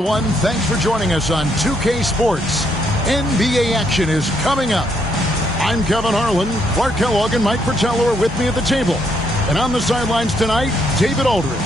Thanks for joining us on 2K Sports. NBA action is coming up. I'm Kevin Harlan. Clark Kellogg and Mike Fratello are with me at the table. And on the sidelines tonight, David Aldridge.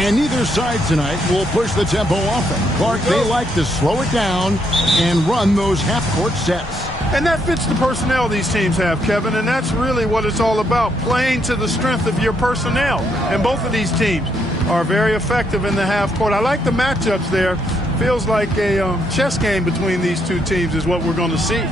And neither side tonight will push the tempo often. Clark, they like to slow it down and run those half-court sets. And that fits the personnel these teams have, Kevin, and that's really what it's all about, playing to the strength of your personnel. And both of these teams are very effective in the half-court. I like the matchups there. Feels like a chess game between these two teams is what we're going to see.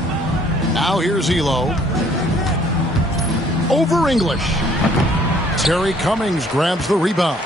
Now here's Elo. Over English. Terry Cummings grabs the rebound.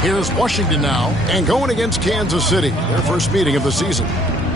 Here's Washington now, and going against Kansas City, their first meeting of the season.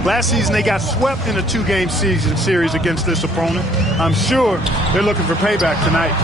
Last season, they got swept in a two-game series against this opponent. I'm sure they're looking for payback tonight.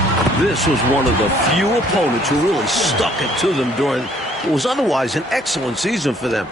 This was one of the few opponents who really stuck it to them during what was otherwise an excellent season for them.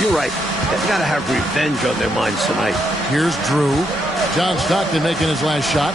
You're right. They've got to have revenge on their minds tonight. Here's Drew. John Stockton making his last shot.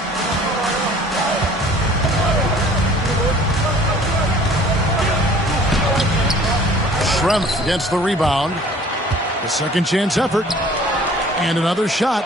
Schrempf gets the rebound. The second chance effort. And another shot.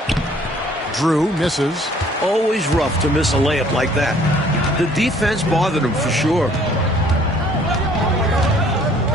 Drew misses. Always rough to miss a layup like that. The defense bothered him for sure.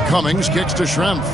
Cummings kicks to Schrempf.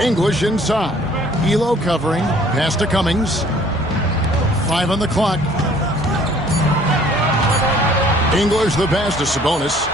English inside. Elo covering. Pass to Cummings. 5 on the clock. English the pass to Sabonis.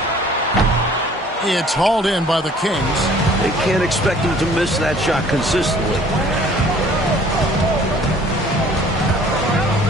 It's hauled in by the Kings. They can't expect him to miss that shot consistently.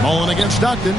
Mullen against Stockton.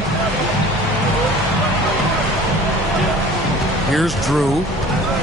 Here's Drew.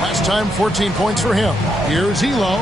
Last time 14 points for him. Here's Elo.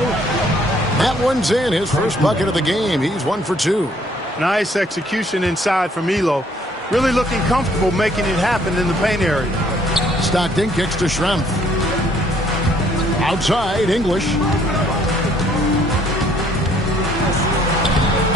That one's in. His first bucket of the game. He's 1 for 2. Nice execution inside from Elo. Really looking comfortable making it happen in the paint area. Stockton kicks to Schrempf. Outside, English.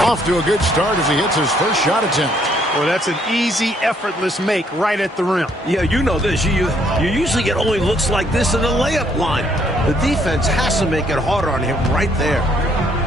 Off to a good start as he hits his first shot attempt. Well, that's an easy, effortless make right at the rim. Yeah, you know this. You usually get only looks like this in the layup line. The defense has to make it harder on him right there.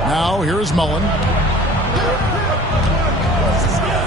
Now, here's Mullen.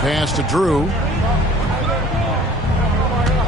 Pass to Drew.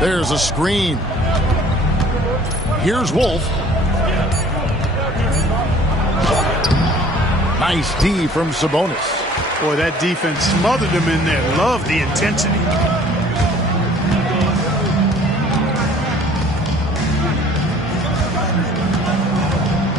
There's a screen. Here's Wolf. Nice D from Sabonis. Boy, that defense smothered him in there. Love the intensity.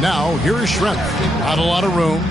Now, here is Schrempf. Not a lot of room.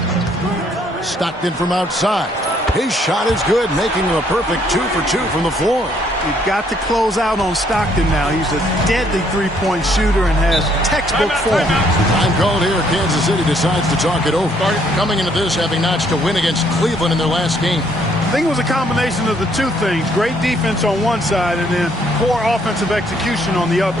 Stockton from outside. His shot is good, making him a perfect 2 for 2 from the floor. You've got to close out on Stockton now. He's a deadly three-point shooter and has textbook form. Time called here. Kansas City decides to talk it over. Coming into this, having notched a win against Cleveland in their last game. I think it was a combination of the two things. Great defense on one side and then poor offensive execution on the other.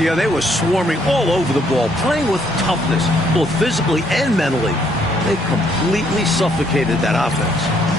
Yeah, they were swarming all over the ball, playing with toughness, both physically and mentally. They completely suffocated that offense.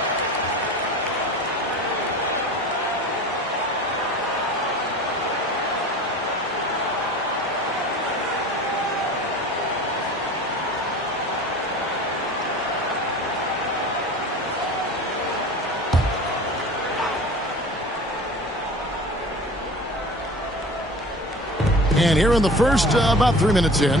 And here in the first, about 3 minutes in.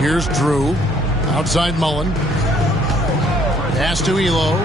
Here's Drew. Outside Mullen. Pass to Elo.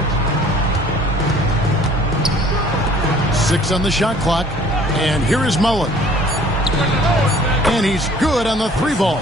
6 on the shot clock. And here is Mullen. And he's good on the 3 ball.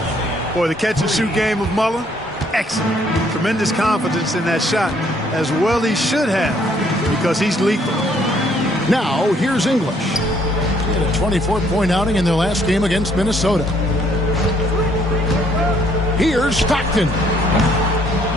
Boy, the catch and shoot game of Mullen, excellent. Tremendous confidence in that shot, as well he should have, because he's lethal. Now, here's English. He had a 24-point outing in their last game against Minnesota. Here's Stockton.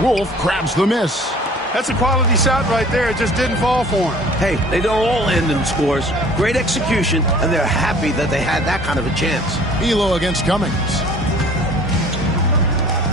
Wolf grabs the miss. That's a quality shot right there. It just didn't fall for him. Hey, they don't all end in scores. Great execution, and they're happy that they had that kind of a chance. Elo against Cummings.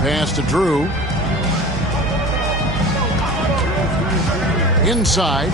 Pass to Drew. Inside.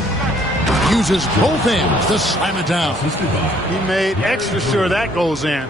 Uses both hands to slam it down. He made extra sure that goes in.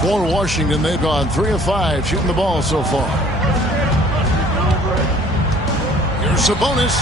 For Washington, they've gone 3 of 5 shooting the ball so far. Here's Sabonis.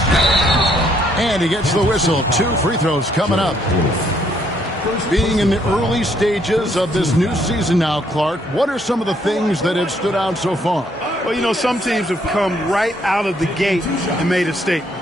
And he gets the whistle. 2 free throws coming up. Being in the early stages of this new season now, Clark, what are some of the things that have stood out so far? Well, you know, some teams have come right out of the gate and made a statement.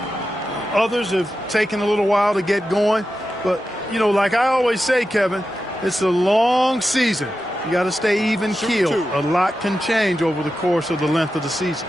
Others have taken a little while to get going. But, you know, like I always say, Kevin, it's a long season. You got to stay even keeled. A lot can change over the course of the length of the season.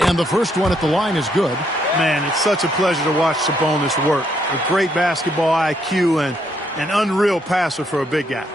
And the first one at the line is good. Man, it's such a pleasure to watch Sabonis work. A great basketball IQ and an unreal passer for a big guy.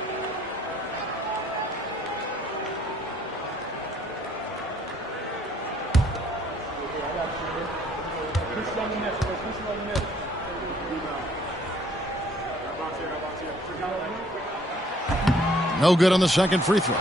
No good on the second free throw.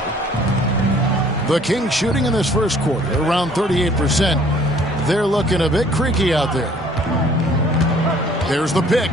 The Kings shooting in this first quarter around 38%. They're looking a bit creaky out there. There's the pick.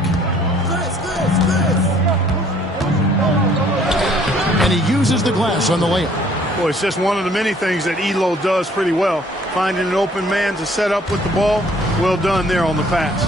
And he uses the glass on the layup. Boy, it's just one of the many things that Elo does pretty well. Finding an open man to set up with the ball. Well done there on the pass.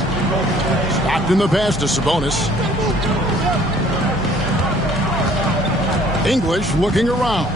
Stockton the pass to Sabonis. English looking around.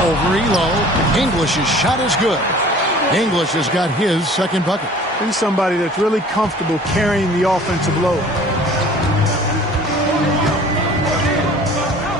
Over Elo. English's shot is good. English has got his second bucket. He's somebody that's really comfortable carrying the offensive load.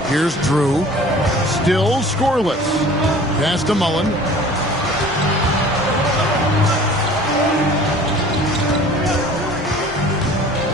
Here's Drew. Still scoreless. Pass to Mullen.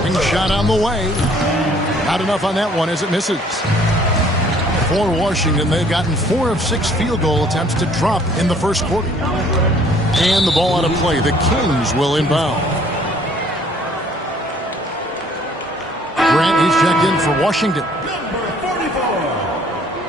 Ring shot on the way. Not enough on that one as it misses. For Washington, they've gotten 4 of 6 field goal attempts to drop in the first quarter. And the ball out of play. The Kings will inbound. Grant is checked in for Washington. Number 44,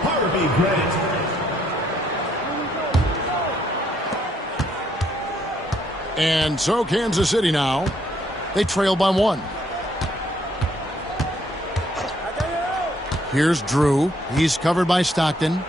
Harvey Grant. And so Kansas City now, they trail by 1. Here's Drew. He's covered by Stockton.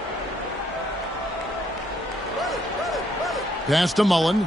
Pass to Mullen.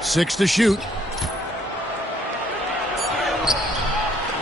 6 to shoot.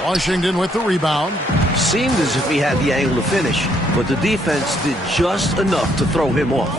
Washington with the rebound. Seemed as if he had the angle to finish, but the defense did just enough to throw him off.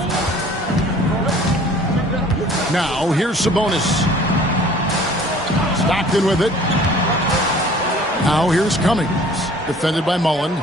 Now here's Sabonis. Stockton with it. Now here's Cummings. Defended by Mullen.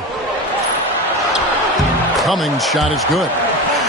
Cummings' shot is good.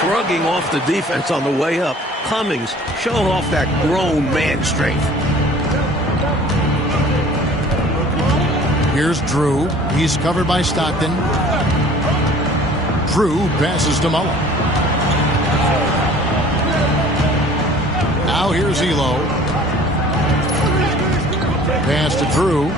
Shrugging off the defense on the way up, Cummings showing off that grown man strength. Here's Drew. He's covered by Stockton. Drew passes to Mullen. Now here's Elo. Pass to Drew.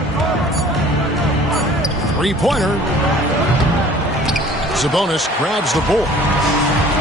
3-pointer. Sabonis grabs the ball.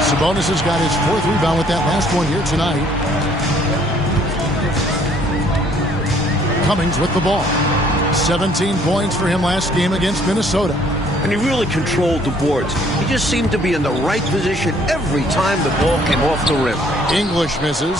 Sabonis has got his 4th rebound with that last one here tonight. Cummings with the ball. 17 points for him last game against Minnesota. and he really controlled the boards. He just seemed to be in the right position every time the ball came off the rim. English misses.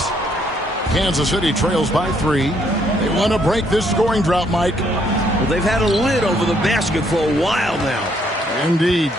Kansas City trails by 3. They want to break this scoring drought, Mike. Well, they've had a lid over the basket for a while now. Indeed.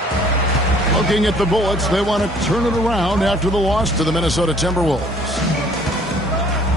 Looking at the Bullets, they want to turn it around after the loss to the Minnesota Timberwolves.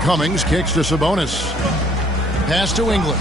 Cummings kicks to Sabonis. Pass to English.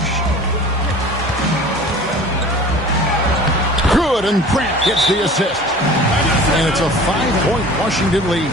Good, and Grant gets the assist. And it's a 5-point Washington lead.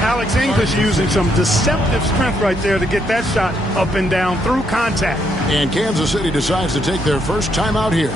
Alex English using some deceptive strength right there to get that shot up and down through contact. And Kansas City decides to take their first timeout here.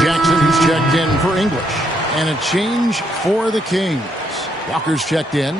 Jackson, who's checked in for English. And a change for the Kings. Walker's checked in.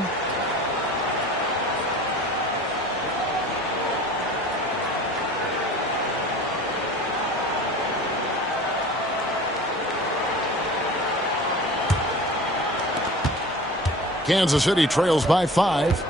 Kansas City trails by 5.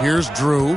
Here's Drew.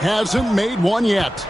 Hasn't made one yet.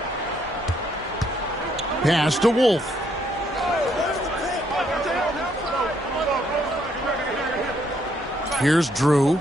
Pass to Wolf. Here's Drew.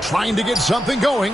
Trying to get something going.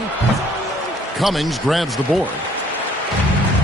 Cummings grabs the board.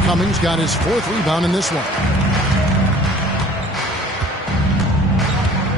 Cummings got his 4th rebound in this one.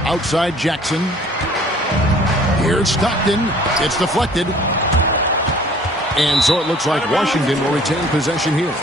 Outside Jackson. Here's Stockton. It's deflected. And so it looks like Washington will retain possession here.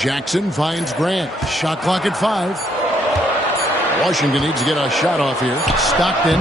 Jackson finds Grant. Shot clock at 5. Washington needs to get a shot off here. Stockton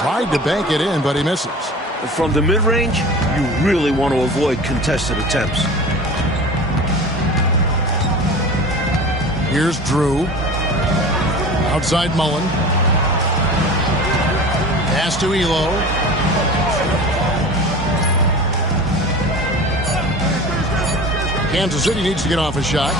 tried to bank it in, but he misses. From the mid-range, you really want to avoid contested attempts. Here's Drew. Outside Mullen. Pass to Elo. Kansas City needs to get off a shot.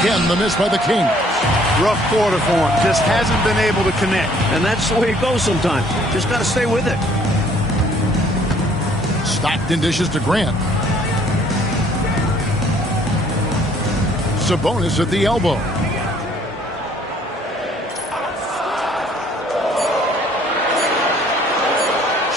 Again, the miss by the Kings. Rough quarter for him. Just hasn't been able to connect. And that's the way it goes sometimes. Just got to stay with it. Stockton dishes to Grant. Sabonis at the elbow.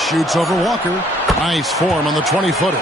Shoots over Walker. Nice form on the 20-footer.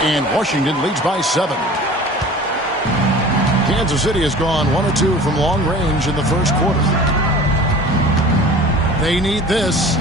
And Washington leads by 7. Kansas City has gone 1 or 2 from long range in the first quarter. They need this.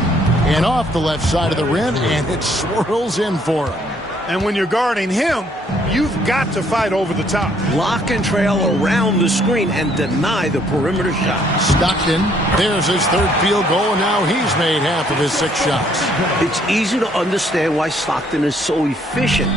And off the left side of the rim, and it swirls in for him. And when you're guarding him, you've got to fight over the top. Lock and trail around the screen and deny the perimeter shot. Stockton, there's his third field goal, and now he's made half of his 6 shots. It's easy to understand why Stockton is so efficient.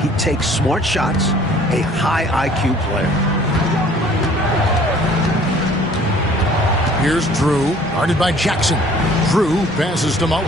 He takes smart shots, a high IQ player. Here's Drew, guarded by Jackson. Drew passes to Mullen.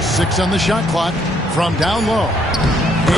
Six on the shot clock from down low.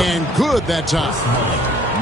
And good that time.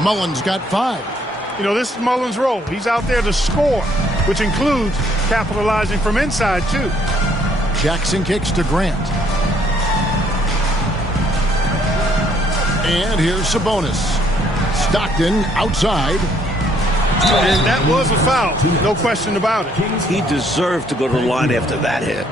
Mullen's got 5. You know, this is Mullen's role. He's out there to score, which includes capitalizing from inside, too. Jackson kicks to Grant. And here's Sabonis. Stockton outside. And that was a foul, no question about it. He deserved to go to the line after that hit.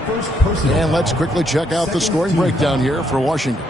And let's quickly check out the scoring breakdown here for Washington.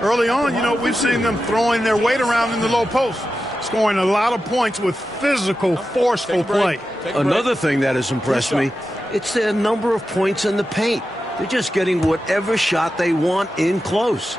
Early on, you know, we've seen them throwing their weight around in the low post, scoring a lot of points with physical, forceful play. Another thing that has impressed me, it's their number of points in the paint. They're just getting whatever shot they want in close.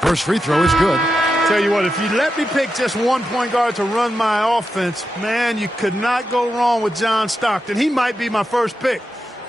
First free throw is good. Tell you what, if you let me pick just one point guard to run my offense, man, you could not go wrong with John Stockton. He might be my first pick.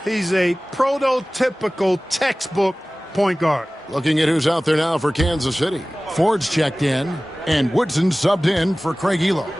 He's a prototypical textbook point guard. Looking at who's out there now for Kansas City. Ford's checked in, and Woodson subbed in for Craig Elo.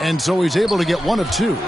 And so he's able to get 1 of 2.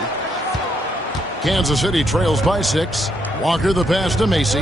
Kansas City trails by 6. Walker the pass to Macy.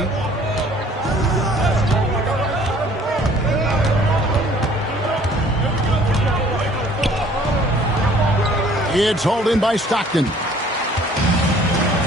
It's hauled in by Stockton.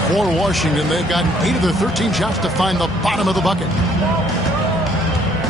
For Washington, they've gotten 8 of their 13 shots to find the bottom of the bucket.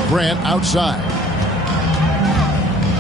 Grant outside.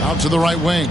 Out to the right wing.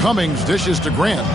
Cummings dishes to Grant.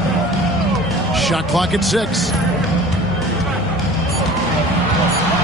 Shot clock at 6.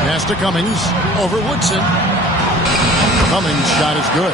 Pass to Cummings over Woodson. Cummings' shot is good.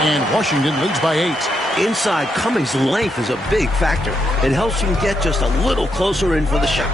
And Washington leads by 8. Inside, Cummings' length is a big factor. It helps him get just a little closer in for the shot.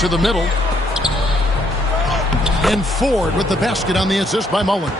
To the middle. And Ford with the basket on the assist by Mullen.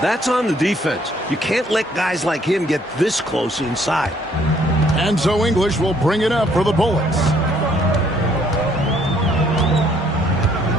That's on the defense. You can't let guys like him get this close inside. And so English will bring it up for the Bullets.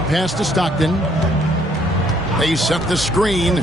Pass to Stockton. They set the screen.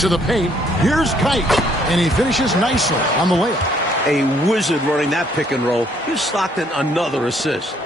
To the paint. Here's Kite. And he finishes nicely on the layup. A wizard running that pick and roll. Here's Stockton another assist.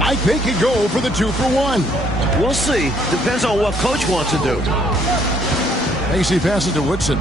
I think he go for the 2 for 1. We'll see. Depends on what coach wants to do. Macy passes to Woodson.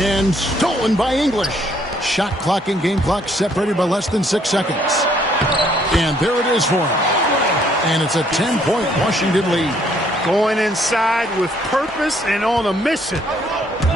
And stolen by English. Shot clock and game clock separated by less than 6 seconds. And there it is for him. And it's a 10-point Washington lead. Going inside with purpose and on a mission.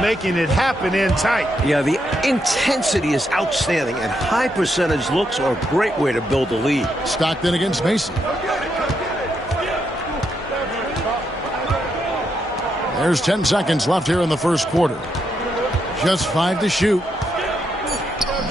Making it happen in tight. Yeah, the intensity is outstanding, and high percentage looks are a great way to build a lead. Stockton against Mason. There's 10 seconds left here in the first quarter. Just 5 to shoot.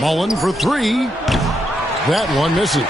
Mullen for 3. That one misses.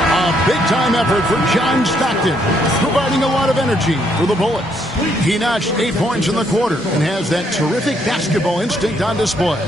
A big-time effort for John Stockton, providing a lot of energy for the Bullets. He notched 8 points in the quarter and has that terrific basketball instinct on display.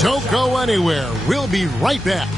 Don't go anywhere. We'll be right back.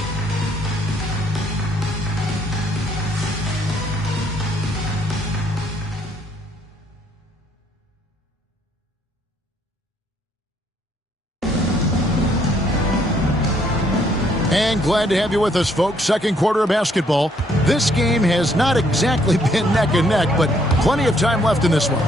And glad to have you with us, folks. Second quarter of basketball. This game has not exactly been neck and neck, but plenty of time left in this one.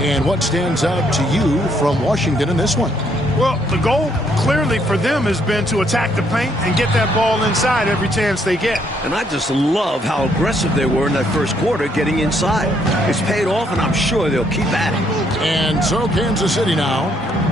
And what stands out to you from Washington in this one? Well, the goal clearly for them has been to attack the paint and get that ball inside every chance they get. And I just love how aggressive they were in that first quarter getting inside. It's paid off, and I'm sure they'll keep at it. And so Kansas City now,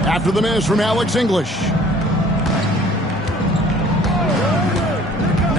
after the miss from Alex English.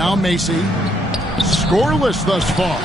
Now Macy. Scoreless thus far.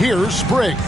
Here's Spriggs.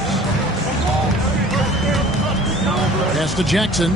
Pass to Jackson.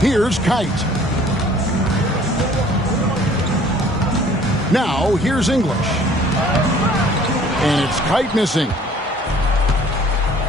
Here's Kite. Now here's English. And it's Kite missing.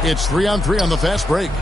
It's 3-on-3 on the fast break.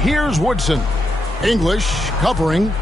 Here's Woodson. English covering.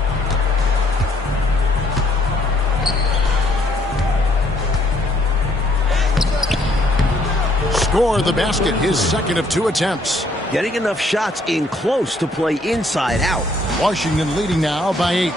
Score the basket, his second of 2 attempts. Getting enough shots in close to play inside out. Washington leading now by 8.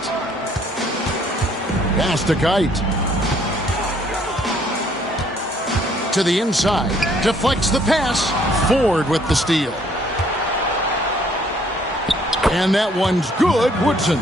Pass to Kite. To the inside. Deflects the pass. Ford with the steal. And that one's good. Woodson.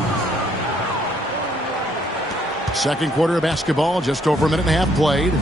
Second quarter of basketball. Just over a minute and a half played.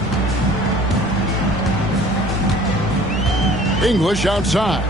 English outside.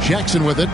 Jackson with it.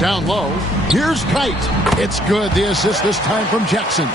Down low. Here's Kite. It's good. The assist this time from Jackson.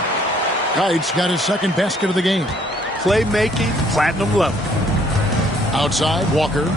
Kite's got his second basket of the game. Playmaking, platinum level. Outside, Walker.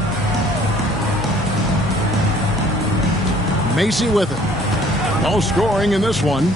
Macy with it. No scoring in this one.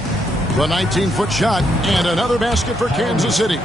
The 19-foot shot and another basket for Kansas City.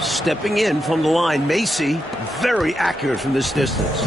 Stepping in from the line, Macy, very accurate from this distance.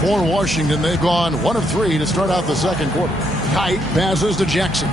For Washington, they've gone 1 of 3 to start out the second quarter. Kite passes to Jackson.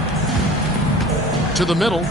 To the middle.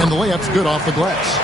And the layup's good off the glass.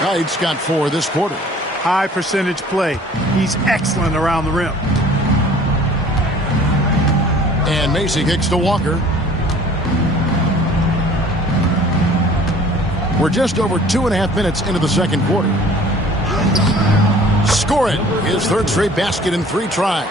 Kite's got 4 this quarter. High percentage play. He's excellent around the rim. And Macy kicks to Walker. We're just over 2.5 minutes into the second quarter. Scoring his third straight basket in 3 tries.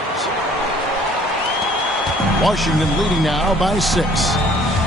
Washington leading now by 6.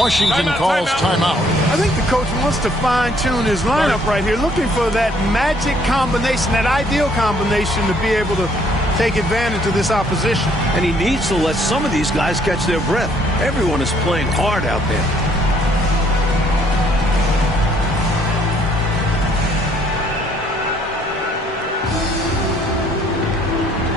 Washington calls timeout. I think the coach wants to fine-tune his lineup right here, looking for that magic combination, that ideal combination to be able to take advantage of this opposition. And he needs to let some of these guys catch their breath. Everyone is playing hard out there.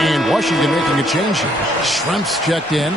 And Washington making a change here. Schrempf's checked in.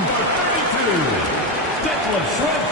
Declan Schrempf.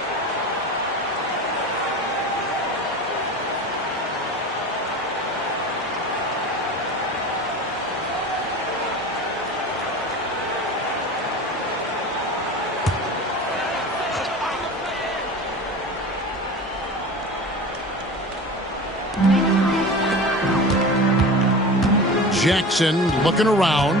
Jackson looking around.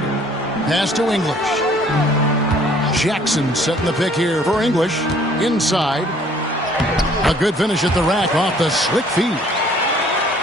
Pass to English. Jackson setting the pick here for English. Inside. A good finish at the rack off the slick feed.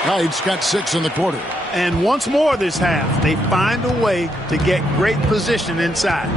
Kite's got 6 in the quarter. And once more this half, they find a way to get great position inside.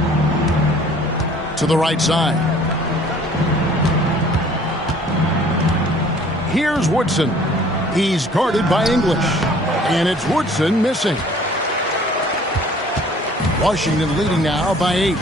To the right side. Here's Woodson. He's guarded by English. And it's Woodson missing. Washington leading now by 8.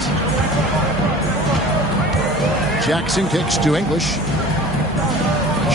Jackson kicks to English.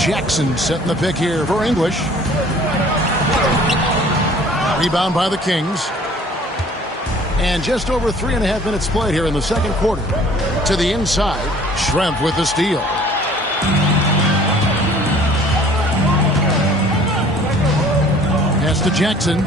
Jackson setting the pick here for English. Rebound by the Kings. And just over 3.5 minutes played here in the second quarter. To the inside, Schrempf with the steal. Pass to Jackson.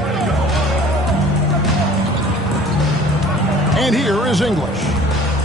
And here is English.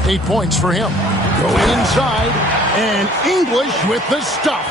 8 points for him. Going inside, and English with the stuff.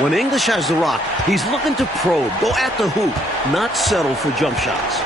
When English has the rock, he's looking to probe, go at the hoop, not settle for jump shots.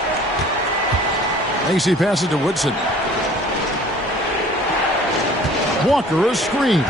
Lacey passes to Woodson. Walker a screen.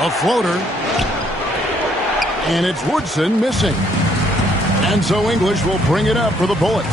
A floater. And it's Woodson missing. And so English will bring it up for the Bullets.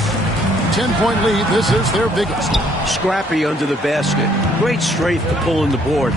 10-point lead. This is their biggest. Scrappy under the basket. Great strength to pull in the board.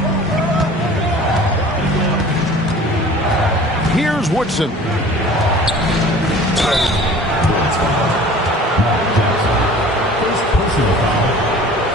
Here's Woodson.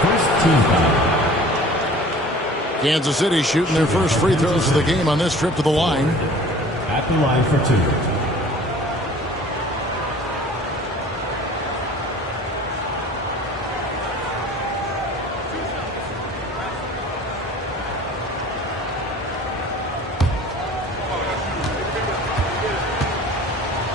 First team foul. Kansas City shooting their first free throws of the game on this trip to the line. At the line for 2.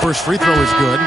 First free throw is good.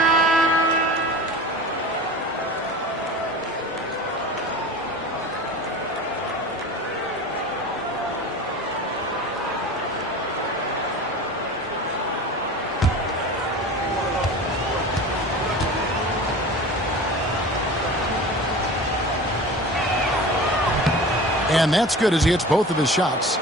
And that's good as he hits both of his shots.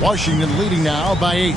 Washington leading now by 8.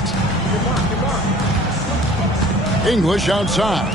English outside.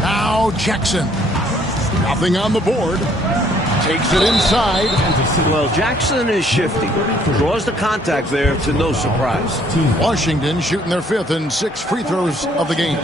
Now Jackson. Nothing on the board. Takes it inside. Well, Jackson is shifty. Draws the contact there to no surprise. Washington shooting their 5th and 6th free throws of the game.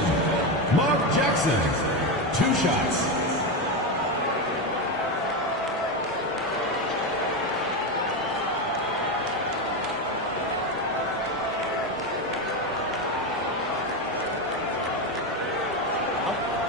Mark Jackson, 2 shots.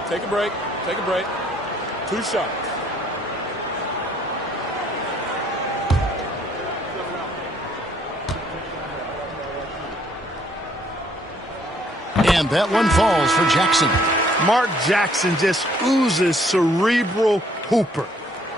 Take a break. Take a break. 2 shots. And that one falls for Jackson. Mark Jackson just oozes cerebral hooper.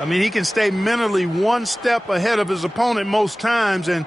I mean, he can stay mentally one step ahead of his opponent most times, and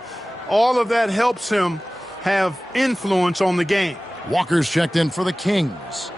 all of that helps him have influence on the game. Walker's checked in for the Kings.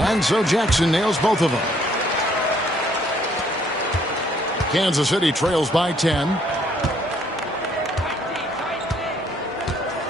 And so Jackson nails both of them. Kansas City trails by 10.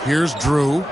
Here's Drew.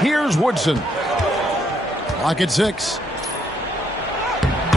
Here's Woodson. Clock at 6.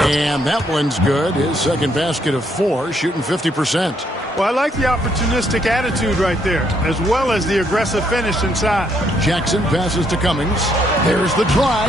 And that one's good. His second basket of 4, shooting 50%. Well, I like the opportunistic attitude right there, as well as the aggressive finish inside. Jackson passes to Cummings. There's the drive.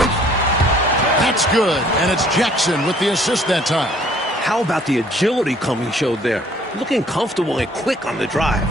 That's good, and it's Jackson with the assist that time. How about the agility Cummings showed there? Looking comfortable and quick on the drive.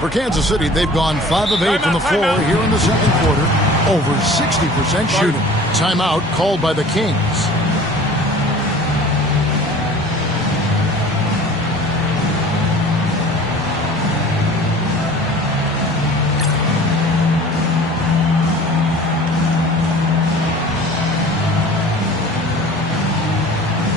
For Kansas City, they've gone 5 of 8 from the floor here in the second quarter. Over 60% shooting. Timeout called by the Kings.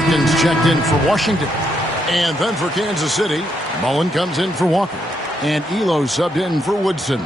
Stockton's checked in for Washington. And then for Kansas City, Mullen comes in for Walker. And Elo subbed in for Woodson.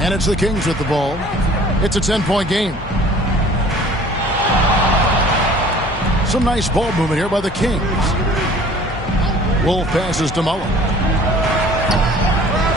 And it's the Kings with the ball. It's a 10-point game. Some nice ball movement here by the Kings. Wolf passes to Mullen.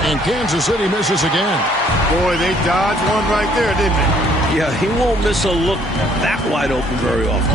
And Kansas City misses again. Boy, they dodged one right there, didn't they? Yeah, he won't miss a look that wide open very often.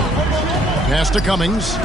Pass to Cummings.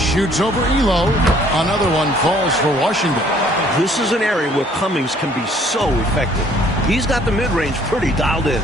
Shoots over Elo. Another one falls for Washington. This is an area where Cummings can be so effective. He's got the mid-range pretty dialed in.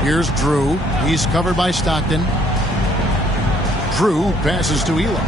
Here's Drew. He's covered by Stockton. Drew passes to Elo.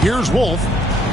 Here's Wolf.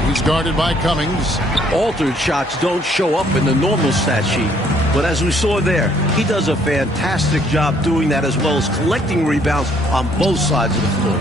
He's guarded by Cummings. Altered shots don't show up in the normal stat sheet. But as we saw there, he does a fantastic job doing that, as well as collecting rebounds on both sides of the floor.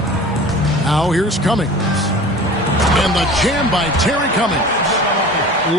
Now here's Cummings. And the jam by Terry Cummings.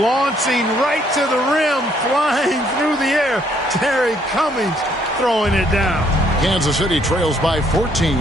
Launching right to the rim, flying through the air. Terry Cummings throwing it down. Kansas City trails by 14.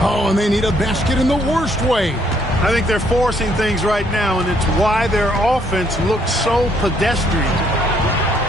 Oh, and they need a basket in the worst way. I think they're forcing things right now, and it's why their offense looks so pedestrian.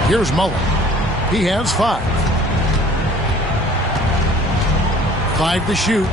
Here's Mullen. He has 5. 5 to shoot.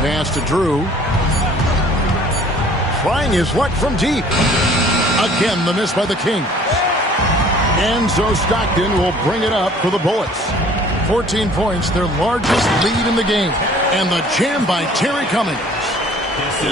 Pass to Drew. Trying his luck from deep. Again, the miss by the Kings. And so Stockton will bring it up for the Bullets. 14 points, their largest lead in the game. And the jam by Terry Cummings.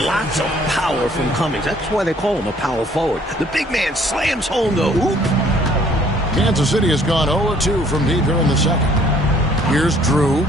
Lots of power from Cummings. That's why they call him a power forward. The big man slams home the hoop. Kansas City has gone 0-2 from deep here in the second. Here's Drew.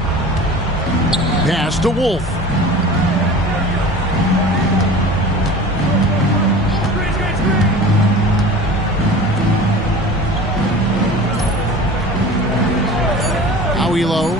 Pass to Wolf. Elo.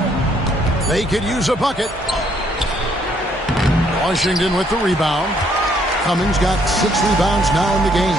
They could use a bucket. Washington with the rebound. Cummings got 6 rebounds now in the game.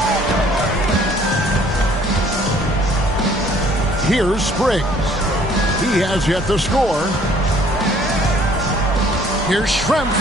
Here's Spriggs. He has yet to score. Here's Schrempf.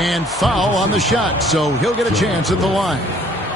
And foul on the shot, so he'll get a chance at the line.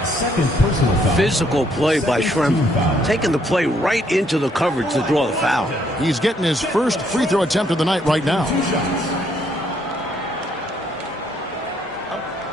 Second personal foul. Physical play by Schrempf, taking the play right into the coverage to draw the foul. He's getting his first free throw attempt of the night right now.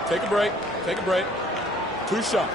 Take a break. Take a break. 2 shots.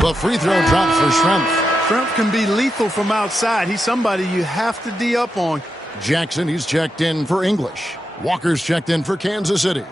The free throw drops for Schrempf. Schrempf can be lethal from outside. He's somebody you have to D up on. Jackson, he's checked in for English. Walker's checked in for Kansas City.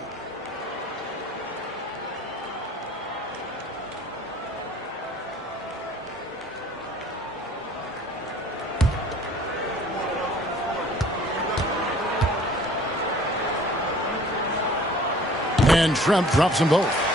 And Schrempf drops them both.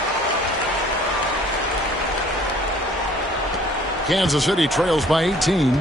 Kansas City trails by 18.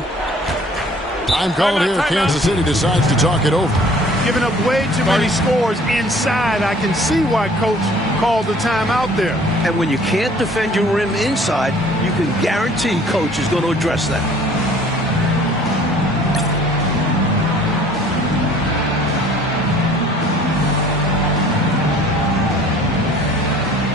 Time called here. Kansas City decides to talk it over. Giving up way too many scores inside. I can see why Coach called the timeout there. And when you can't defend your rim inside, you can guarantee Coach is going to address that.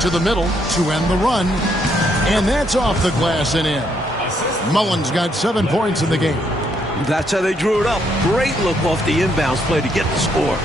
To the middle to end the run. And that's off the glass and in. Mullins got 7 points in the game. That's how they drew it up. Great look off the inbounds play to get the score.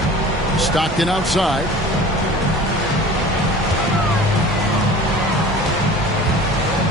Stockton outside.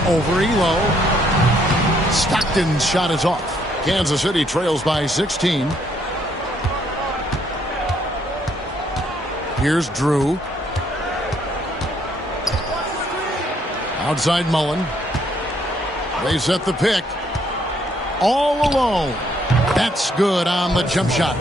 Over Elo. Stockton's shot is off. Kansas City trails by 16. Here's Drew. Outside Mullen. They set the pick. All alone. That's good on the jump shot.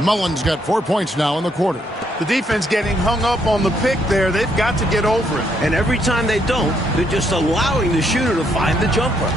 Mullen's got 4 points now in the quarter. The defense getting hung up on the pick there. They've got to get over it. And every time they don't, they're just allowing the shooter to find the jumper.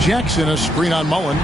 Jackson a screen on Mullen.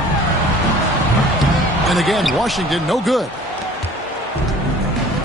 And again, Washington no good.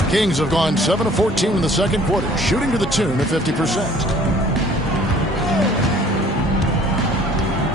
Kings have gone 7 of 14 in the second quarter, shooting to the tune of 50%.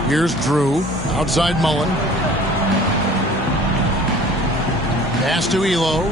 Here's Drew, outside Mullen. Pass to Elo.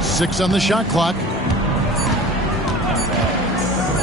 6 on the shot clock.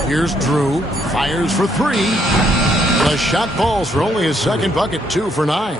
Here's Drew, fires for 3. The shot falls for only his second bucket, 2 for 9.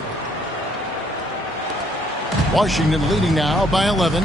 Washington leading now by 11.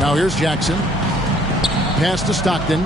Now here's Jackson. Pass to Stockton.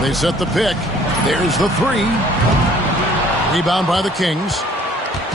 They set the pick. There's the 3. Rebound by the Kings.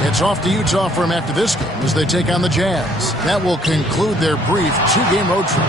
It's off to Utah for him after this game as they take on the Jazz. That will conclude their brief 2-game road trip.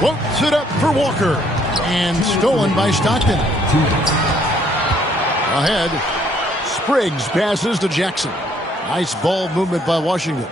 Floats it up for Walker. And stolen by Stockton. Ahead. Spriggs passes to Jackson. Nice ball movement by Washington.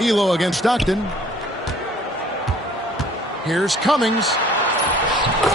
Elo against Stockton. Here's Cummings.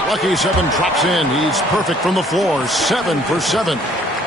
Lucky 7 drops in. He's perfect from the floor. 7 for 7.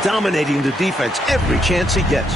Dominating the defense every chance he gets.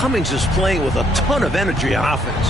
Cummings is playing with a ton of energy on offense.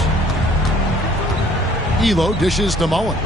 Elo dishes to Mullen.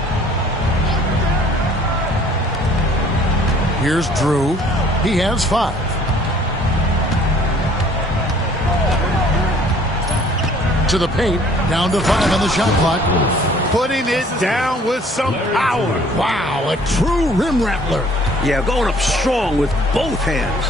Here's Drew. He has 5. To the paint. Down to 5 on the shot clock. Putting it down with some power. Wow, a true rim rattler. Yeah, going up strong with both hands.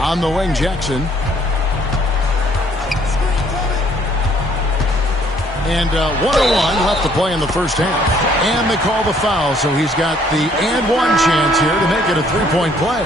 On the wing, Jackson. And 1:01 left to play in the first half. And they call the foul, so he's got the and 1 chance here to make it a 3-point play.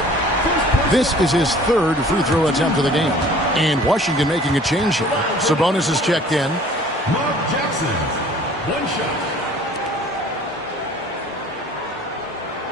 This is his 3rd free throw attempt of the game. And Washington making a change here. Sabonis is checked in. Mark Jackson, 1 shot.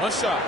1 shot.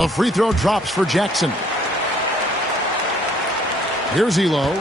The free throw drops for Jackson. Here's Elo.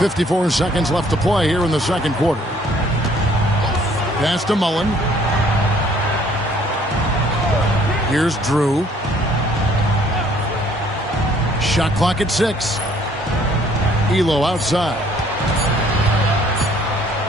54 seconds left to play here in the second quarter. Pass to Mullen. Here's Drew. Shot clock at 6. Elo outside.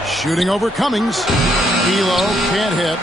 Shooting over Cummings. Elo can't hit.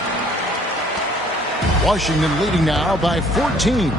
Washington leading now by 14.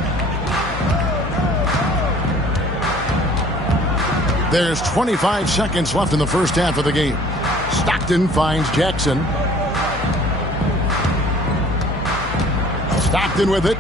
There's 25 seconds left in the first half of the game. Stockton finds Jackson. Stockton with it.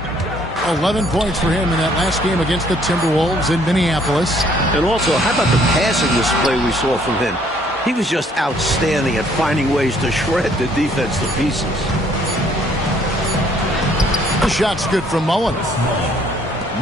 11 points for him in that last game against the Timberwolves in Minneapolis. And also, how about the passing display we saw from him? He was just outstanding at finding ways to shred the defense to pieces. The shot's good from Mullen.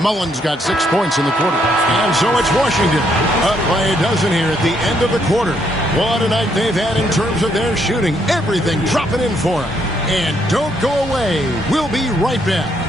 Mullen's got 6 points in the quarter. And so it's Washington up by a dozen here at the end of the quarter. What a night they've had in terms of their shooting. Everything dropping in for them. And don't go away. We'll be right back.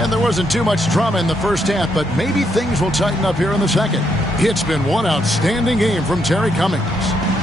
And there wasn't too much drama in the first half, but maybe things will tighten up here in the second. It's been one outstanding game from Terry Cummings.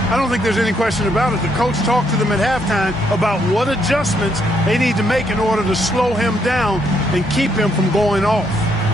I don't think there's any question about it. The coach talked to them at halftime about what adjustments they need to make in order to slow him down and keep him from going off.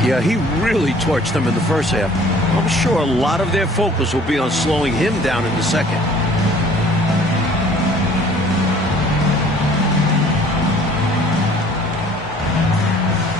Yeah, he really torched them in the first half. I'm sure a lot of their focus will be on slowing him down in the second.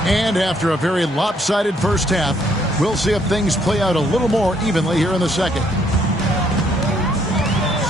And after a very lopsided first half, we'll see if things play out a little more evenly here in the second.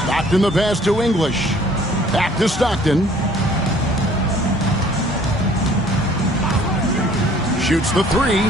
Stockton the pass to English. Back to Stockton. Shoots the three.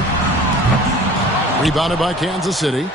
Rebounded by Kansas City.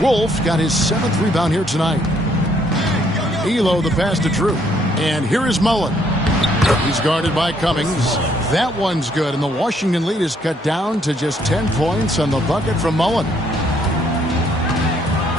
Wolf got his 7th rebound here tonight. Elo the pass to Drew. And here is Mullen. He's guarded by Cummings. That one's good, and the Washington lead is cut down to just 10 points on the bucket from Mullen.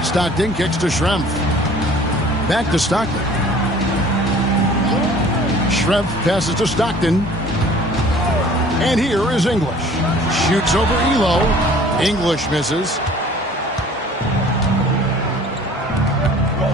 Stockton kicks to Schrempf. Back to Stockton. Schrempf passes to Stockton. And here is English. Shoots over Elo. English misses.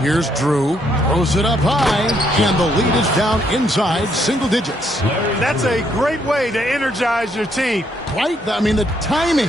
Here's Drew. Throws it up high. And the lead is down inside single digits. That's a great way to energize your team. Right? I mean, the timing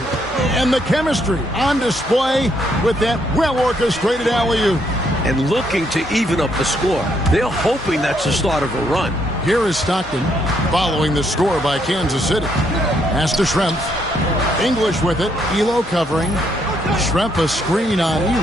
and the chemistry on display with that well-orchestrated alley-oop. And looking to even up the score. They're hoping that's the start of a run. Here is Stockton following the score by Kansas City. Pass to Schrempf. English with it. Elo covering. Schrempf a screen on Elo.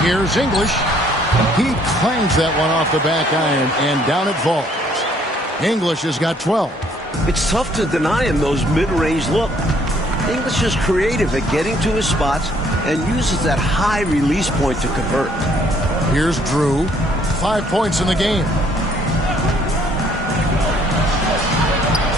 Here's English. He clangs that one off the back iron, and down it falls. English has got 12. It's tough to deny him those mid-range look. English is creative at getting to his spots and uses that high release point to convert. Here's Drew. 5 points in the game.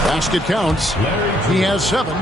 Basket counts. He has 7.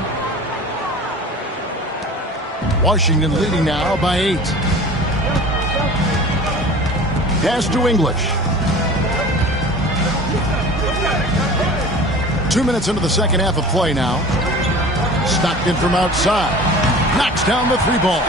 Washington leading now by 8. Pass to English. 2 minutes into the second half of play now. Stockton from outside. Knocks down the 3 ball.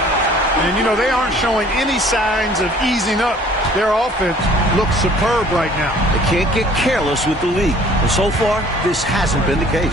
And, you know, they aren't showing any signs of easing up. Their offense looks superb right now. They can't get careless with the lead. And so far, this hasn't been the case.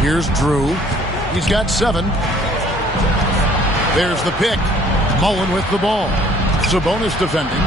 Here's Drew. He's got 7. There's the pick. Mullen with the ball. Sabonis defending.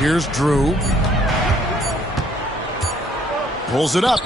Here's Drew. Pulls it up.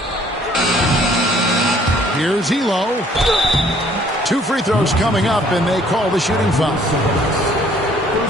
Here's Elo. 2 free throws coming up, and they call the shooting foul.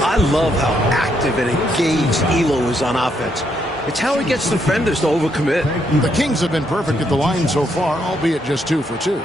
I love how active and engaged Elo is on offense. It's how he gets defenders to overcommit. The Kings have been perfect at the line so far, albeit just 2 for 2.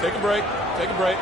Take a break. Take a break.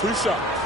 2 shots.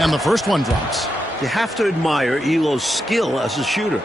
And the first one drops. You have to admire Elo's skill as a shooter.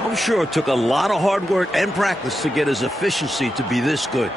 I'm sure it took a lot of hard work and practice to get his efficiency to be this good.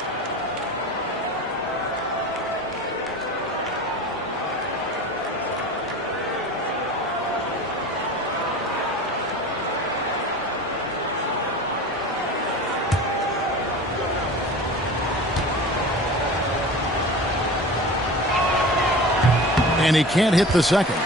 And he can't hit the second.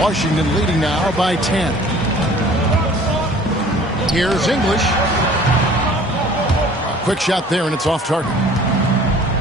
Washington leading now by 10. Here's English. A quick shot there, and it's off target.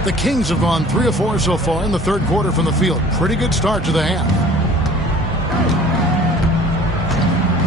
The Kings have gone 3 of 4 so far in the third quarter from the field. Pretty good start to the half.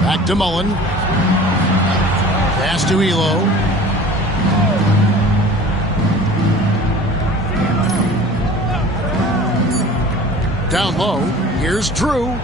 Back to Mullen. Pass to Elo. Down low, here's Drew.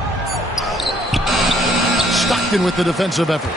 Stockton with the defensive effort.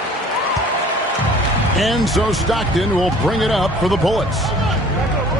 And so Stockton will bring it up for the Bullets.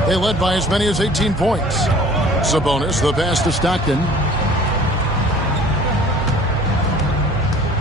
They led by as many as 18 points. Sabonis, the pass to Stockton.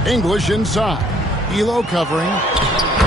English inside. Elo covering.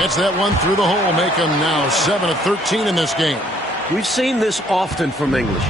Gets that one through the hole, make him now 7 of 13 in this game. We've seen this often from English.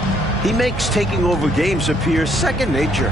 He makes taking over games appear second nature.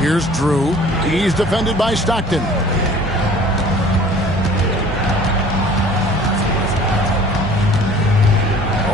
Here's Drew. He's defended by Stockton.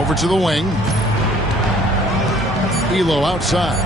Over to the wing. Elo outside.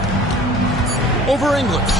Over English.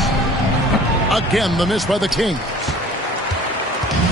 Again, the miss by the Kings.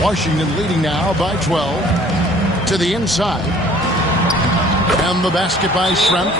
Washington leading now by 12. To the inside. And the basket by Schrempf.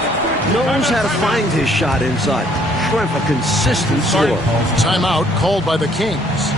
Knows how to find his shot inside. Schrempf, a consistent scorer. Timeout called by the Kings.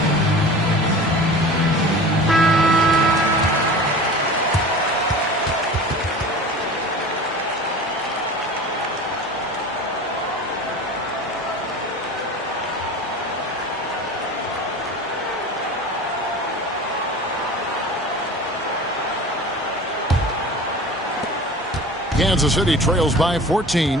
Kansas City trails by 14.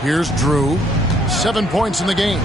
Here's Drew. 7 points in the game.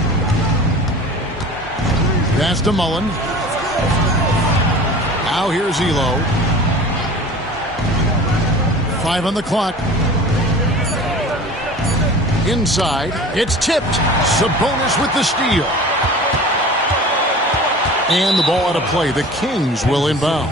Pass to Mullen. Now here's Elo. 5 on the clock. Inside. It's tipped. Sabonis with the steal. And the ball out of play. The Kings will inbound.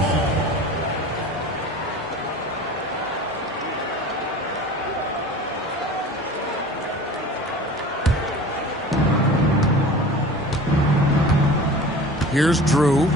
Here's Drew.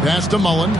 Pass to Mullen.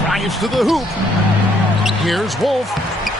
Drives to the hoop. Here's Wolf.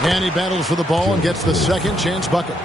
And he battles for the ball and gets the second chance bucket.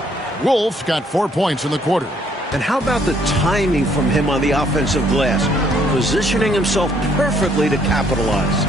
Wolf got 4 points in the quarter. And how about the timing from him on the offensive glass? Positioning himself perfectly to capitalize.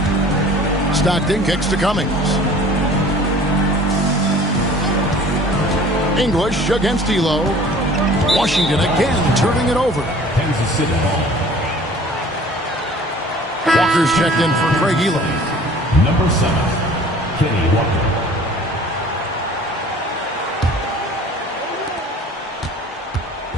Stockton kicks to Cummings. English against Elo. Washington again turning it over. Kansas City ball. Walker's checked in for Craig Elo. Number 7, Kenny Walker.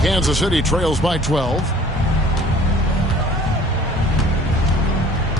Kansas City trails by 12.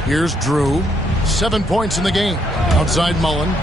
Here's Drew. 7 points in the game. Outside Mullen.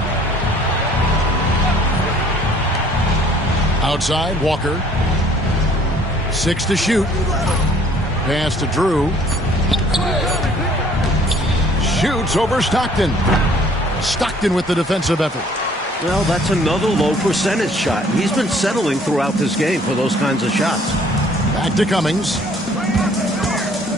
Outside, Walker. 6 to shoot. Pass to Drew. Shoots over Stockton. Stockton with the defensive effort. Well, that's another low percentage shot. He's been settling throughout this game for those kinds of shots. Back to Cummings.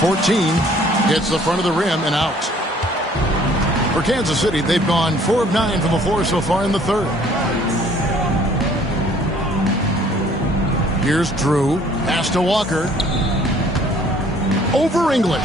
14. Hits the front of the rim and out. For Kansas City, they've gone 4 of 9 from the floor so far in the third. Here's Drew. Pass to Walker. Over English.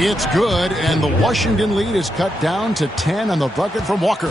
It's good, and the Washington lead is cut down to 10 on the bucket from Walker.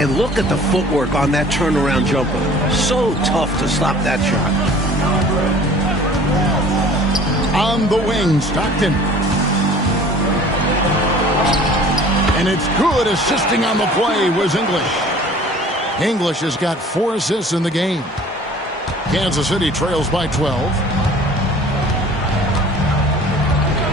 And look at the footwork on that turnaround jumper. So tough to stop that shot. On the wing, Stockton. And it's good. Assisting on the play was English. English has got 4 assists in the game. Kansas City trails by 12.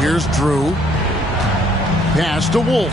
Here's Drew. Pass to Wolf.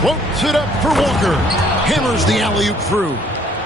Floats it up for Walker. Hammers the alley-oop through.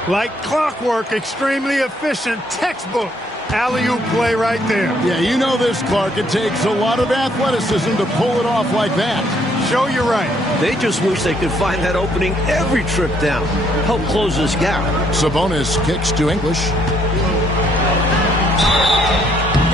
Like clockwork, extremely efficient, textbook alley-oop play right there. Yeah, you know this, Clark. It takes a lot of athleticism to pull it off like that. Show you're right. They just wish they could find that opening every trip down. Help close this gap. Sabonis kicks to English.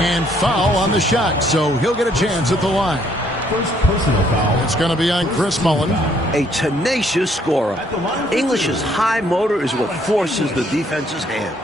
And foul on the shot, so he'll get a chance at the line. First personal foul. It's going to be on Chris Mullin. A tenacious scorer. English's high motor is what forces the defense's hand.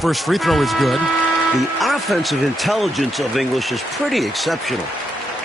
First free throw is good. The offensive intelligence of English is pretty exceptional.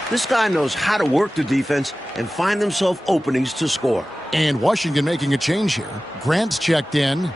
This guy knows how to work the defense and find himself openings to score. And Washington making a change here. Grant's checked in.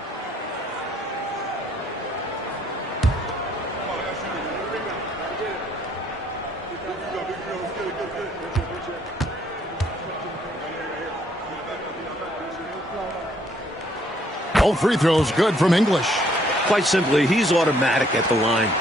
All free throws good from English. Quite simply, he's automatic at the line.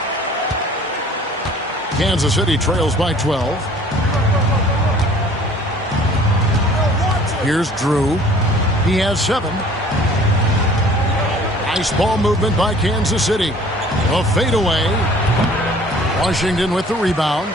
Kansas City trails by 12. Here's Drew. He has 7. Nice ball movement by Kansas City. A fadeaway. Washington with the rebound.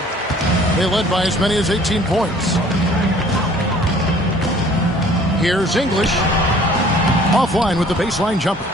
They led by as many as 18 points. Here's English. Offline with the baseline jumper.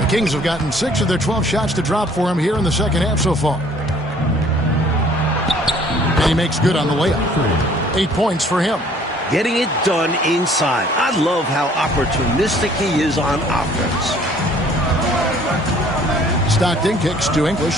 The Kings have gotten 6 of their 12 shots to drop for him here in the second half so far. And he makes good on the layup. 8 points for him. Getting it done inside. I love how opportunistic he is on offense. Stockton kicks to English.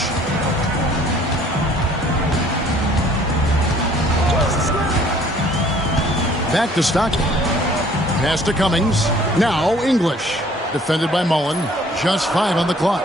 Back to Stockton. Pass to Cummings. Now English. Defended by Mullin. Just 5 on the clock.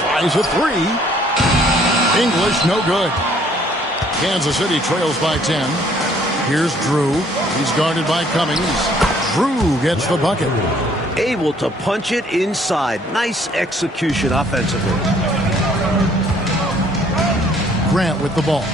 Tries a 3. English, no good. Kansas City trails by 10. Here's Drew. He's guarded by Cummings. Drew gets the bucket. Able to punch it inside. Nice execution offensively. Grant with the ball.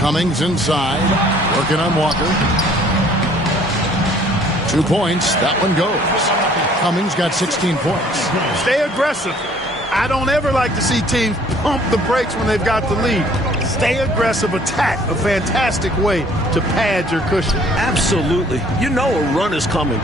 Cummings inside. Working on Walker. 2 points. That one goes. Cummings got 16 points. Stay aggressive. I don't ever like to see teams pump the brakes when they've got the lead. Stay aggressive, attack. A fantastic way to pad your cushion. Absolutely. You know a run is coming.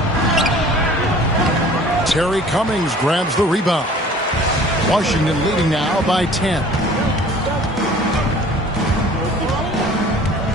Terry Cummings grabs the rebound. Washington leading now by 10.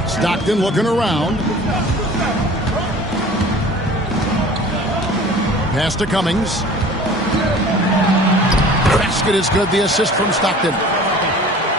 Stockton looking around. Pass to Cummings. Basket is good. The assist from Stockton.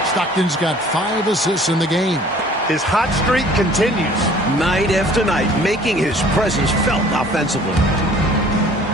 Stockton's got 5 assists in the game. His hot streak continues. Night after night, making his presence felt offensively.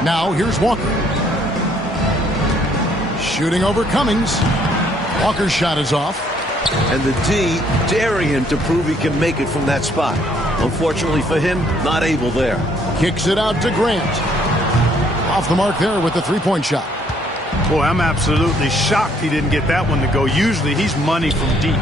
Now here's Walker. Shooting over Cummings. Walker's shot is off. And the D daring him to prove he can make it from that spot. Unfortunately for him, not able there. Kicks it out to Grant. Off the mark there with the three-point shot. Boy, I'm absolutely shocked he didn't get that one to go. Usually he's money from deep.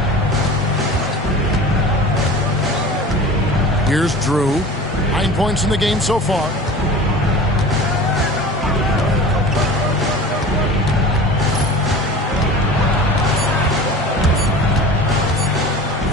Here's Drew. 9 points in the game so far.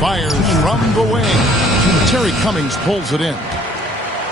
Fires from the wing. Terry Cummings pulls it in.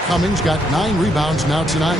Cummings got 9 rebounds now tonight.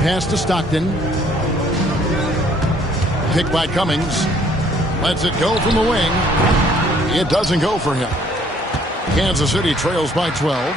Pass to Stockton. Picked by Cummings. Lets it go from the wing. It doesn't go for him. Kansas City trails by 12.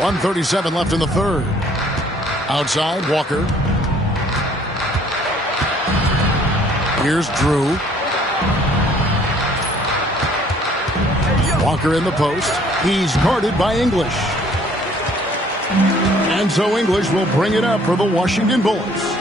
1:37 left in the third. Outside, Walker. Here's Drew. Walker in the post. He's guarded by English. And so English will bring it up for the Washington Bullets.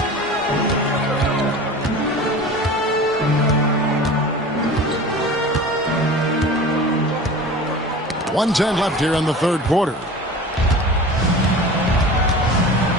.110 left here in the third quarter.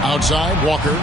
Outside, Walker.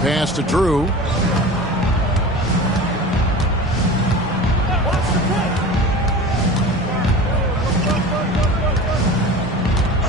Pass to Drew.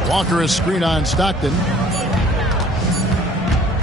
Walker is screen on Stockton.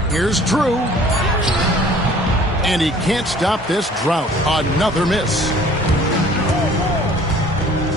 Here's Drew. And he can't stop this drought. Another miss.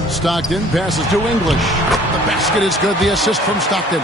Stockton passes to English. The basket is good. The assist from Stockton.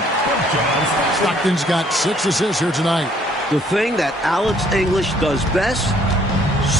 Stockton's got 6 assists here tonight. The thing that Alex English does best,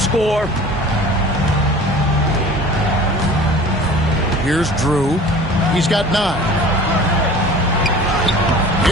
score. Here's Drew. He's got 9.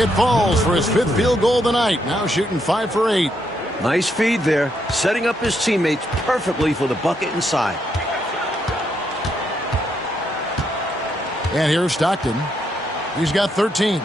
It falls for his 5th field goal tonight. Now shooting 5 for 8. Nice feed there, setting up his teammates perfectly for the bucket inside. And here's Stockton. He's got 13.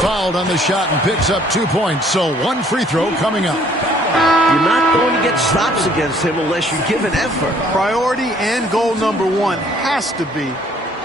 Fouled on the shot and picks up 2 points. So 1 free throw coming up. You're not going to get stops against him unless you give an effort. Priority and goal number 1 has to be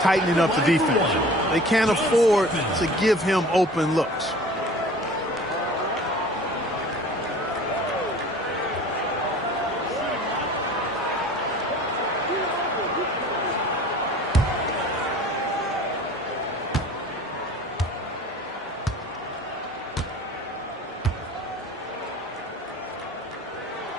tightening up the defense. They can't afford to give him open looks.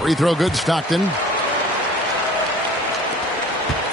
Free throw good, Stockton.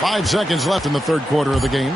5 seconds left in the third quarter of the game.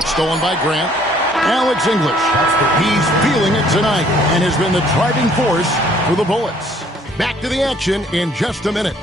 Stolen by Grant. Alex English. He's feeling it tonight and has been the driving force for the Bullets. Back to the action in just a minute.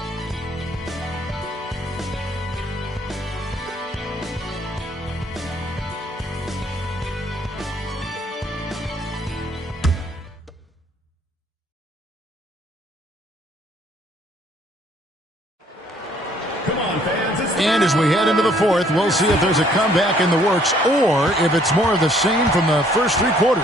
And as we head into the fourth, we'll see if there's a comeback in the works or if it's more of the same from the first 3 quarters.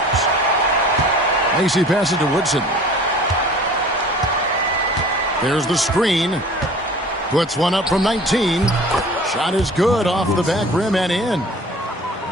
Macy passes to Woodson. There's the screen. Puts one up from 19. Shot is good off the back rim and in.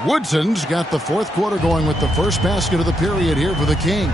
Woodson's got the fourth quarter going with the first basket of the period here for the Kings.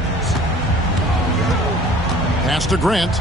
Pass to Grant.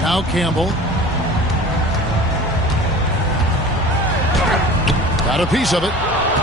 Now Campbell. Got a piece of it.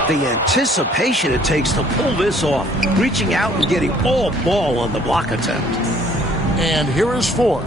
The anticipation it takes to pull this off, reaching out and getting all ball on the block attempt. And here is 4.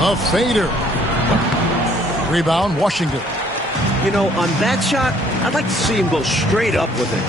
A fader. Rebound, Washington. You know, on that shot, I'd like to see him go straight up with it.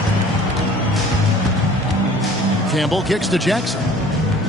Campbell kicks to Jackson.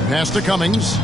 Pass to Cummings.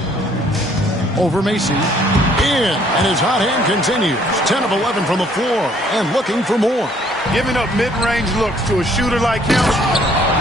Over Macy. In. And his hot hand continues. 10 of 11 from the floor. And looking for more. Giving up mid-range looks to a shooter like him,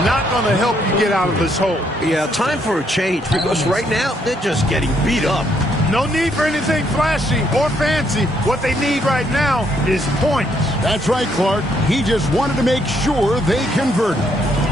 not going to help you get out of this hole. Yeah, time for a change because right now they're just getting beat up. No need for anything flashy or fancy. What they need right now is points. That's right, Clark. He just wanted to make sure they converted.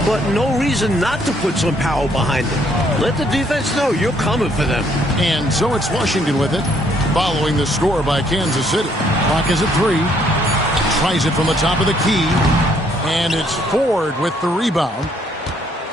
but no reason not to put some power behind it. Let the defense know you're coming for them. And so it's Washington with it, following the score by Kansas City. Clock is at 3. Tries it from the top of the key, and it's Ford with the rebound.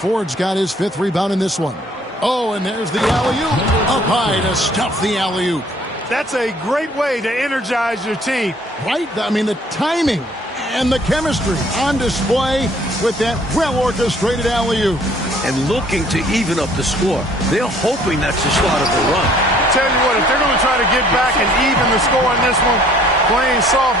Ford's got his 5th rebound in this one. Oh, and there's the alley-oop. Up high to stuff the alley-oop. That's a great way to energize your team. Right? I mean, the timing and the chemistry on display with that well-orchestrated alley-oop. And looking to even up the score. They're hoping that's the start of the run. Tell you what, if they're going to try to get back and even the score in this one, playing soft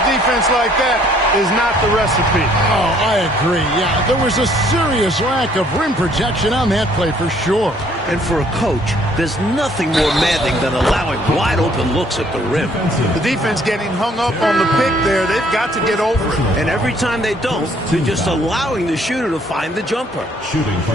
defense like that is not the recipe. Oh, I agree. Yeah, there was a serious lack of rim protection on that play for sure. And for a coach, there's nothing more maddening than allowing wide open looks at the rim. The defense getting hung up on the pick there. They've got to get over it. And every time they don't, they're just allowing the shooter to find the jumper.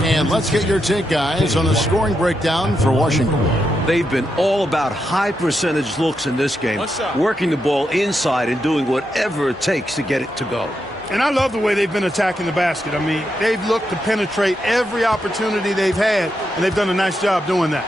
And let's get your take, guys, on the scoring breakdown for Washington. They've been all about high percentage looks in this game, working the ball inside and doing whatever it takes to get it to go. And I love the way they've been attacking the basket. I mean, they've looked to penetrate every opportunity they've had, and they've done a nice job doing that.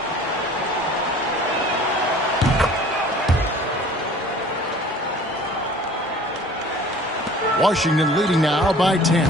Washington leading now by 10.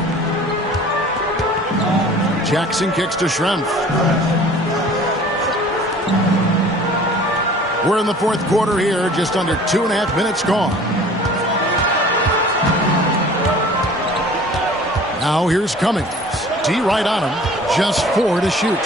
Jackson kicks to Schrempf. We're in the 4th quarter here, just under 2.5 minutes gone. Now here's Cummings. D right on him. Just 4 to shoot.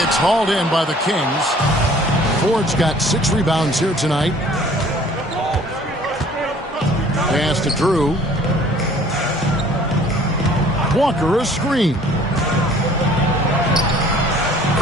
It's hauled in by the Kings. Ford's got 6 rebounds here tonight. Pass to Drew. Walker a screen.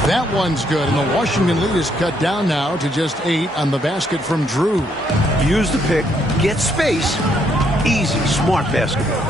That one's good, and the Washington lead is cut down now to just 8 on the basket from Drew. Use the pick, get space. Easy, smart basketball.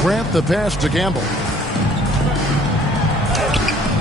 Grant the pass to Gamble.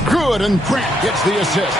Good, and Grant gets the assist.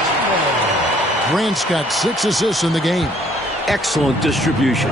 Grant's got 6 assists in the game. Excellent distribution.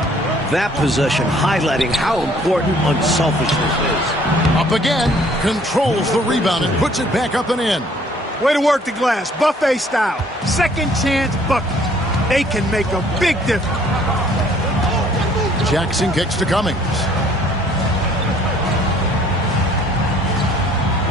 That possession highlighting how important unselfishness is. Up again, controls the rebound and puts it back up and in. Way to work the glass, buffet style. Second chance bucket. They can make a big difference. Jackson kicks to Cummings.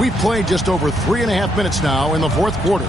We've played just over 3.5 minutes now in the 4th quarter.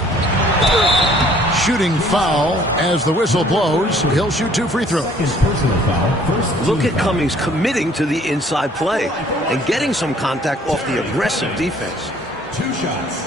Shooting foul as the whistle blows. He'll shoot 2 free throws. Look at Cummings committing to the inside play and getting some contact off the aggressive defense. 2 shots.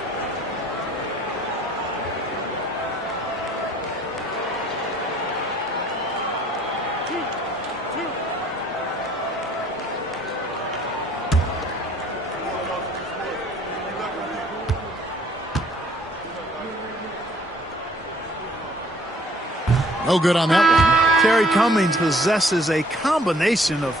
No good on that one. Terry Cummings possesses a combination of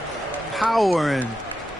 power and